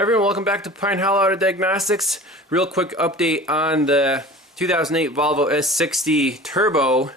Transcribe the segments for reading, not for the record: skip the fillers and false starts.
Everyone, welcome back to Pine Hollow Auto Diagnostics. Real quick update on the 2008 Volvo S60 Turbo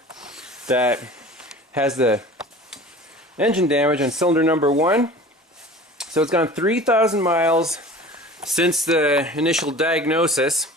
that has the engine damage on cylinder number 1. So it's gone 3,000 miles since the initial diagnosis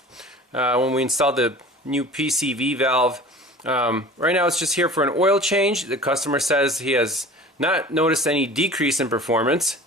when we installed the new PCV valve. Right now it's just here for an oil change. The customer says he has not noticed any decrease in performance.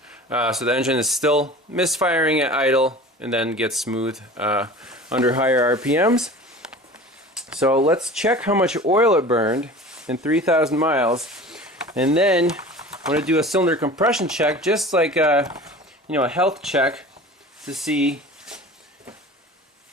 So the engine is still misfiring at idle and then gets smooth under higher RPMs. So let's check how much oil it burned in 3,000 miles, and then I'm going to do a cylinder compression check, just like a health check, to see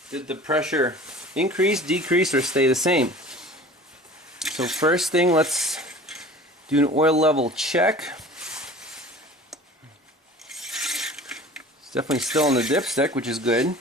did the pressure increase, decrease, or stay the same. So first thing, let's do an oil level check. It's definitely still in the dipstick, which is good.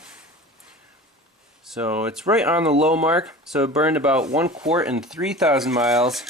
So it's right on the low mark. So it burned about 1 quart in 3,000 miles,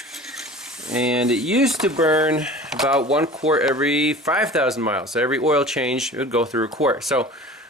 and it used to burn about 1 quart every 5,000 miles. So every oil change it would go through a quart. So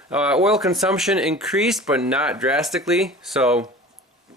oil consumption increased, but not drastically. So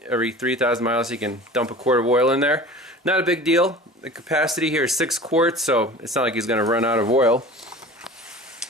every 3,000 miles you can dump a quart of oil in there. Not a big deal. The capacity here is 6 quarts, so it's not like he's going to run out of oil.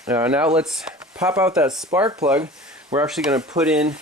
Now let's pop out that spark plug. We're actually going to put in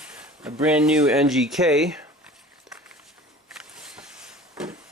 a brand new NGK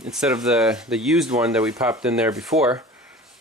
instead of the used one that we popped in there before.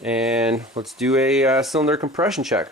And let's do a cylinder compression check.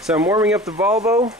So I'm warming up the Volvo.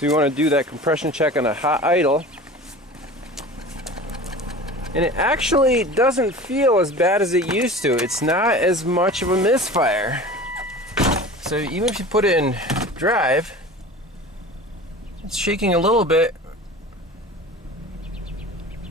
So you want to do that compression check on a hot idle. And it actually doesn't feel as bad as it used to. It's not as much of a misfire. So even if you put it in drive, it's shaking a little bit,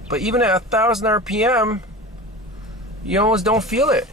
but even at 1,000 RPM, you almost don't feel it.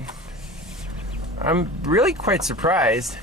I'm really quite surprised.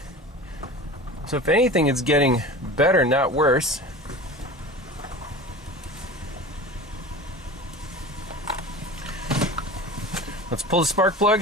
So if anything, it's getting better, not worse. Let's pull the spark plug,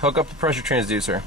hook up the pressure transducer.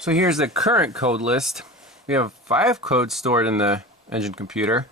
So here's the current code list. We have 5 codes stored in the engine computer.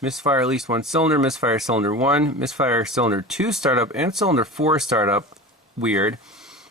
Misfire at least 1 cylinder, misfire cylinder 1, misfire cylinder 2 startup, and cylinder 4 startup. Weird.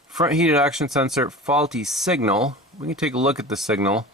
Front heated oxygen sensor faulty signal. We can take a look at the signal.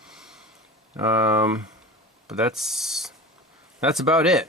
But that's about it.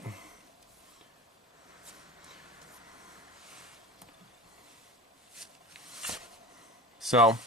So,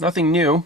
nothing new.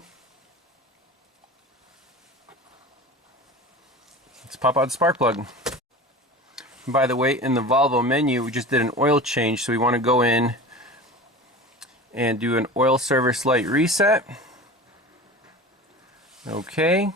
Let's pop out the spark plug. And by the way, in the Volvo menu, we just did an oil change, so we want to go in and do an oil service light reset. Okay.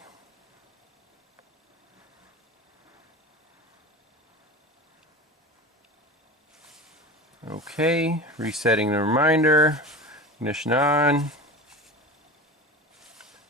Okay, resetting the reminder. Ignition on.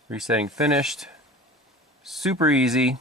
Resetting finished. Super easy.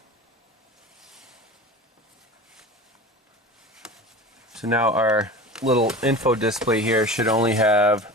So now our little info display here should only have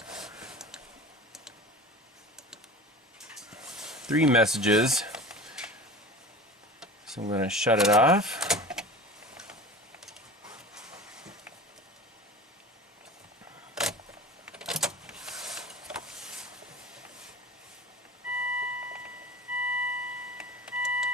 3 messages. So I'm going to shut it off.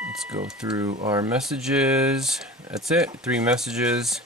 Let's go through our messages. That's it, 3 messages.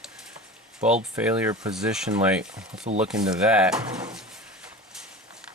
Bulb failure, position light. Let's look into that.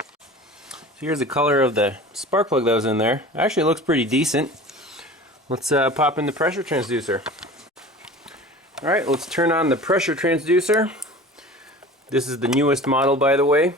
So here's the color of the spark plug that was in there. Actually, it looks pretty decent. Let's pop in the pressure transducer. Alright, let's turn on the pressure transducer. This is the newest model, by the way.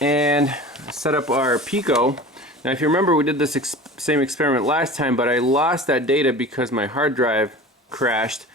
And set up our Pico. Now if you remember, we did this same experiment last time, but I lost that data because my hard drive crashed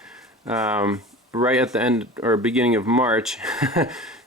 right at the end or beginning of March.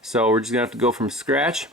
So we're just gonna have to go from scratch.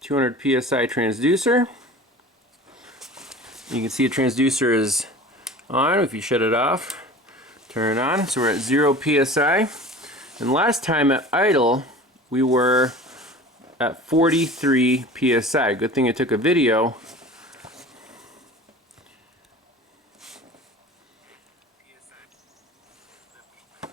200 psi transducer. You can see the transducer is on. If you shut it off, turn it on. So we're at 0 psi. And last time at idle we were at 43 psi. Good thing I took a video.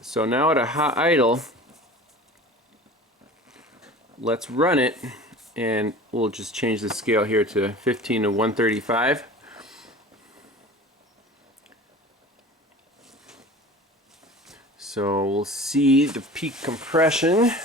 So now at a hot idle, let's run it, and we'll just change the scale here to 15 to 135. So we'll see the peak compression. Let's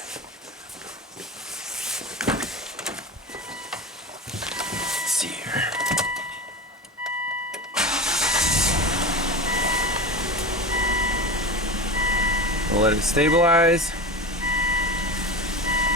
see here. We'll let it stabilize.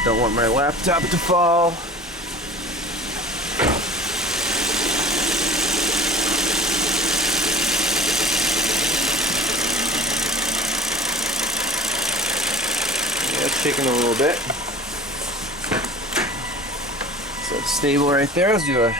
Don't want my laptop to fall. It's shaking a little bit. So it's stable right there. Let's do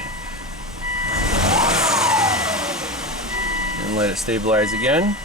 and let it stabilize again.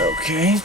Okay.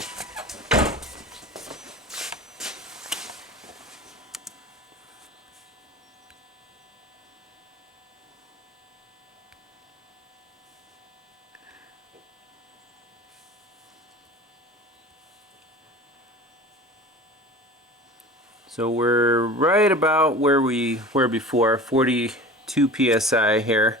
So we're right about where we were before, 42 psi here.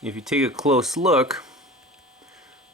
If you take a close look,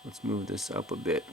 let's move this up a bit.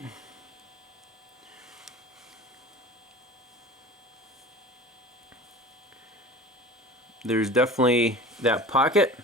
There's definitely that pocket.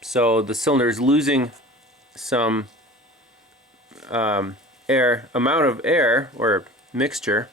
So the cylinder is losing some amount of air or mixture,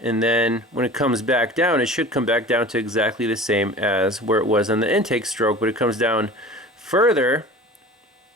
and then when it comes back down, it should come back down to exactly the same as where it was on the intake stroke, but it comes down further,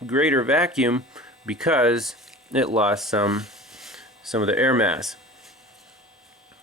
greater vacuum, because it lost some of the air mass.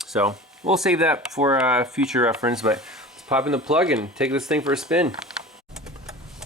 So we'll save that for future reference, but let's pop in the plug and take this thing for a spin.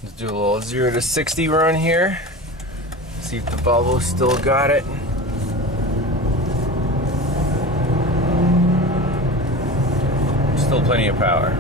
Let's do a little 0 to 60 run here. See if the Volvo still got it. Still plenty of power.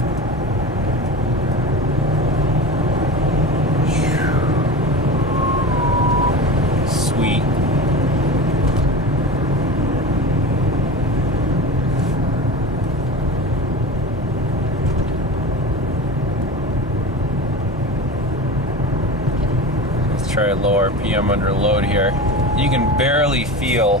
Try a low RPM under load here. You can barely feel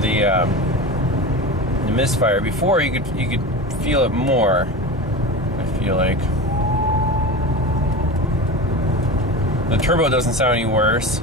the misfire. Before you could feel it more, I feel like. The turbo doesn't sound any worse.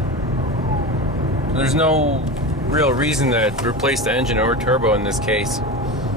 There's no real reason to replace the engine over turbo in this case.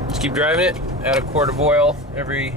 Just keep driving it, add a quart of oil every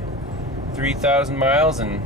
3,000 miles, and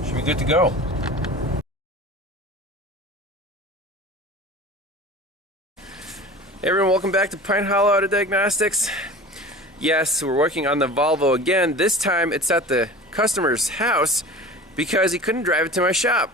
it should be good to go. Hey everyone, welcome back to Pine Hollow Auto Diagnostics. Yes, we're working on the Volvo again. This time it's at the customer's house because he couldn't drive it to my shop.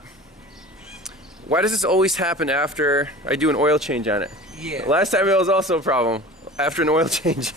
Why does this always happen after I do an oil change on it? Yeah. Last time it was also a problem after an oil change.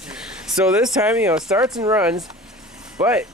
So this time, you know, it starts and runs, but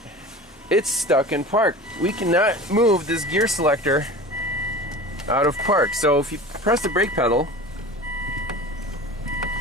it's stuck in park. We cannot move this gear selector out of park. So if you press the brake pedal,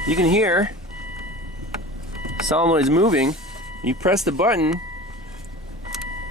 you can hear solenoid's moving. You press the button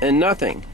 and nothing.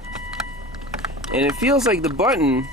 And it feels like the button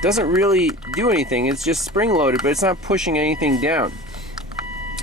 doesn't really do anything. It's just spring loaded, but it's not pushing anything down.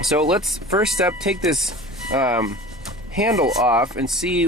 So let's first step take this handle off and see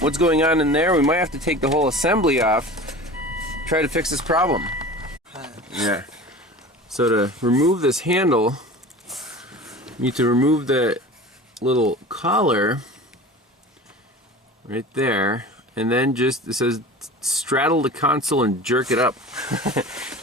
what's going on in there. We might have to take the whole assembly off, try to fix this problem. Yeah. So to remove this handle, you need to remove the little collar right there, and then just, it says straddle the console and jerk it up.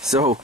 So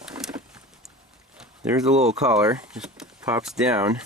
there's the little collar, just pops down.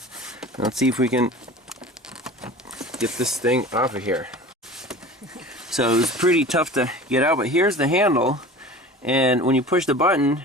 Let's see if we can get this thing off of here. So it was pretty tough to get out, but here's the handle, and when you push the button,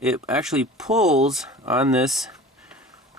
it actually pulls on this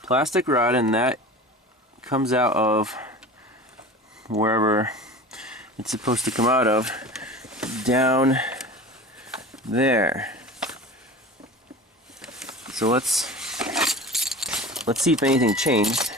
plastic rod, and that comes out of wherever it's supposed to come out of, down there. So let's see if anything changed.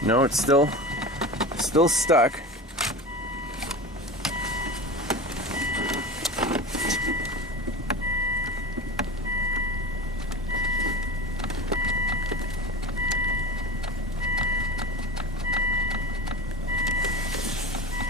No, it's still stuck.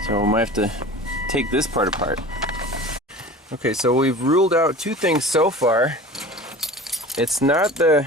So we might have to take this part apart. Okay, so we've ruled out two things so far. It's not the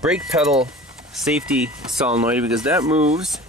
brake pedal safety solenoid, because that moves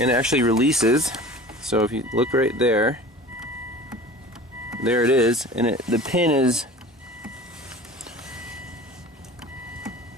and actually releases. So if you look right there, there it is, and the pin is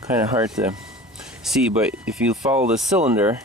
kind of hard to see, but if you follow the cylinder,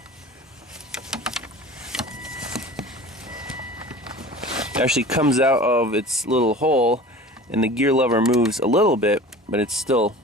it actually comes out of its little hole, and the gear lever moves a little bit, but it's still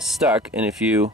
stuck, and if you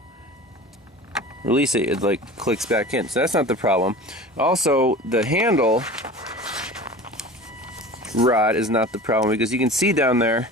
release it, it like clicks back in. So that's not the problem. Also, the handle rod is not the problem, because you can see down there,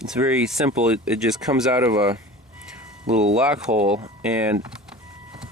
it's very simple. It just comes out of a little lock hole, and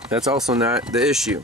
that's also not the issue.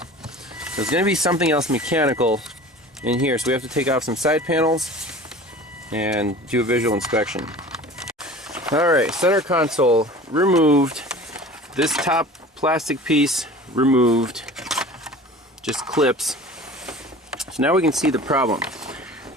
There's going to be something else mechanical in here, so we have to take off some side panels and do a visual inspection. Alright, center console removed. This top plastic piece removed, just clips. So now we can see the problem.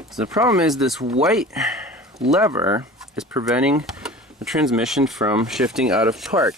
So the problem is this white lever is preventing the transmission from shifting out of park.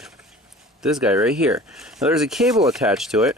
This guy right here. Now there's a cable attached to it.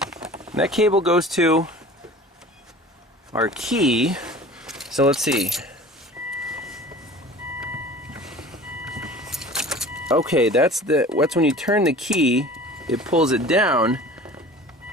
And that cable goes to our key. So let's see. Okay, that's when you turn the key, it pulls it down.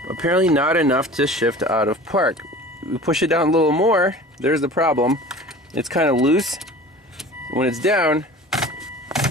Apparently not enough to shift out of park. We push it down a little more, there's the problem. It's kind of loose. When it's down,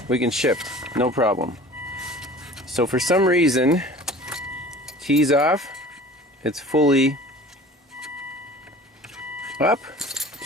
we can shift, no problem. So for some reason, key's off, it's fully up.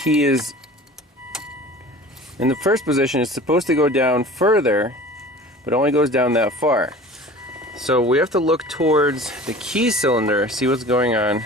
Key is in the first position. It's supposed to go down further, but only goes down that far. So we have to look towards the key cylinder, see what's going on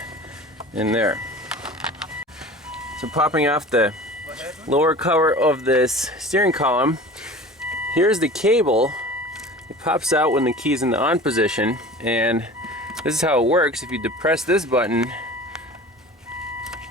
in there. So popping off the lower cover of this steering column, here's the cable. It pops out when the key's in the on position, and this is how it works. If you depress this button,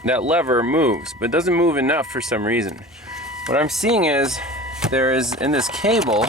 that lever moves, but it doesn't move enough for some reason. What I'm seeing is there is, in this cable,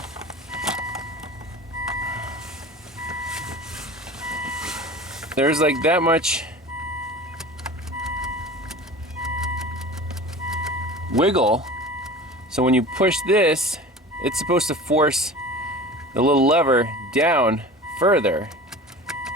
there's like that much wiggle, so when you push this, it's supposed to force the little lever down further,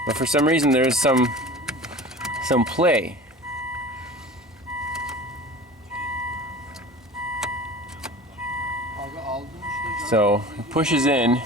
but for some reason there's some play. So it pushes in,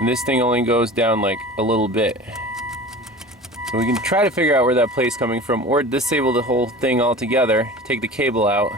and this thing only goes down like a little bit. So we can try to figure out where that play is coming from, or disable the whole thing altogether, take the cable out,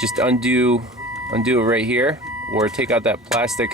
just undo it right here, or take out that plastic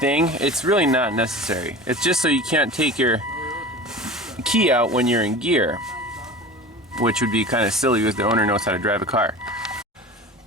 thing. It's really not necessary. It's just so you can't take your key out when you're in gear, which would be kind of silly because the owner knows how to drive a car.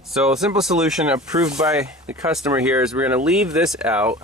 So a simple solution approved by the customer here is we're going to leave this out,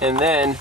and then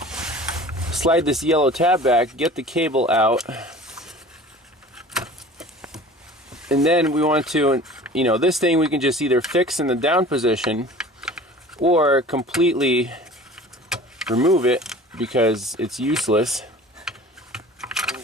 slide this yellow tab back, get the cable out, and then we want to, this thing we can just either fix in the down position or completely remove it because it's useless.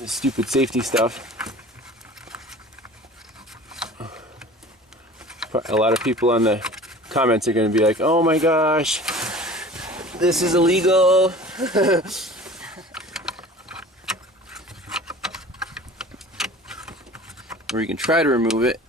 Stupid safety stuff. A lot of people on the comments are going to be like, oh my gosh, this is illegal. Or you can try to remove it.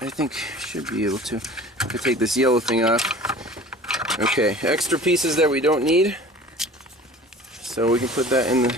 I think I should be able to. I could take this yellow thing off. Okay, extra pieces that we don't need. So we can put that in the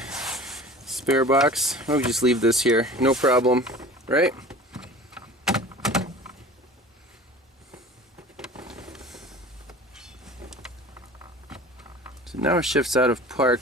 spare box. We'll just leave this here, no problem, right? So now it shifts out of park.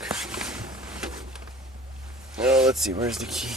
Oh, let's see, where's the key?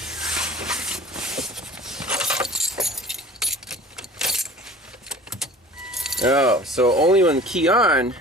Oh, so only when key on,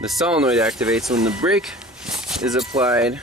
the solenoid activates. When the brake is applied,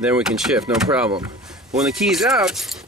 then we can shift, no problem. When the key's out,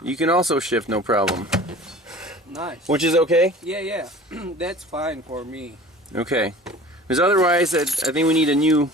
you can also shift, no problem. Nice. Which is okay? Yeah. That's fine for me. Okay. Because otherwise, I think we need a new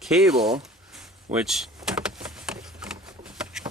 cable, which...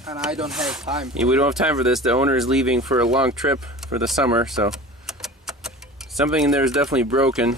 And I don't have time. We don't have time for this. The owner is leaving for a long trip for the summer, so something in there is definitely broken.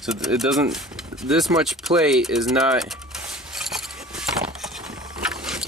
So it doesn't, this much play is not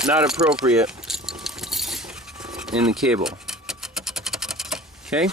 appropriate in the cable. Okay,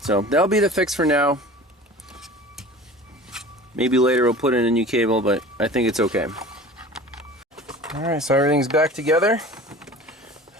so that'll be the fix for now. Maybe later we'll put in a new cable, but I think it's okay. Alright, so everything's back together.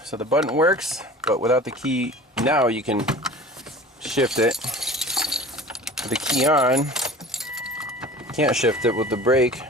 So the button works, but without the key now you can shift it. With the key on, you can't shift it. With the brake,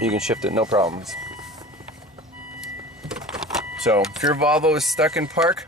you can shift it, no problems. So if your Volvo is stuck in park,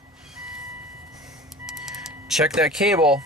check that cable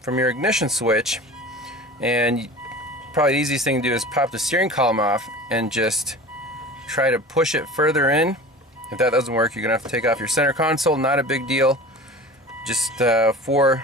from your ignition switch, and probably the easiest thing to do is pop the steering column off and just try to push it further in. If that doesn't work, you're gonna have to take off your center console. Not a big deal. Just four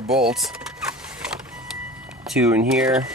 bolts. 2 in here.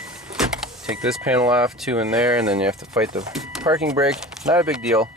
Take this panel off, 2 in there, and then you have to fight the parking brake. Not a big deal.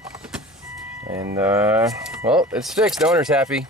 And well, it's fixed. The owner's happy.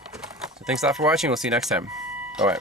So thanks a lot for watching. We'll see you next time. Bye-bye.